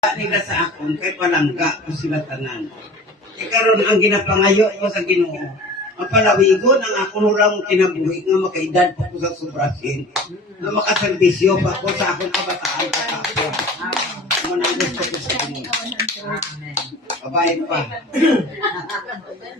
nila sa akon kay palangga ko sila tanan. Karon ang ginapangayo ko sa Ginoo, mapalawigon ang akon urang kinabuhi nga makaedad pa ko sa sobrasin, nga makaserbisyo pa ko sa akong kabataan katapos. Ano ang gusto ko sa Ginoo. Babae pa.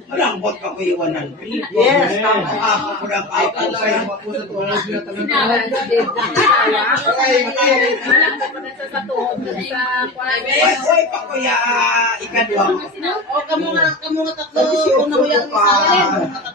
Malambot pa ko iwanan. Yes, tama. Ako ko na pa ako sa'yo. Ay, pa ko ya ikadwa. O, kamu nga tatlo. Una mo yung isa.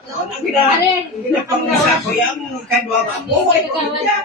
Ano ginapangisa ko yan? Ikadwa pa ko.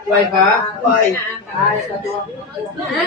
Why ba? Ay,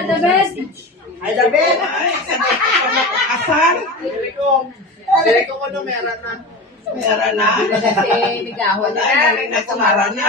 The best. ay, David. Ay, sanay ko pa makakasal. Dili ko ano meron na. Meron na. Kasi nagahon Wala na rin na sumara na.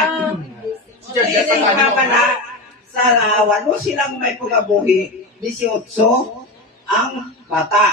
Kasi nga pala, sa walo silang may pagabuhi, 18 ang bata,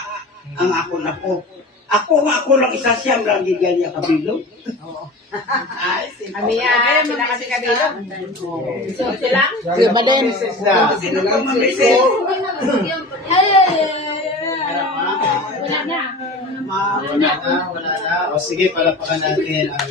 ang ako na po. Ako lang isa siyang lang gigyan niya kabilog. Ay, Amiya, sila kasi kabilog. So, sila? Sila ba din? Sino ka mamisis? Wala na. Wala na. O sige, palapakan natin ang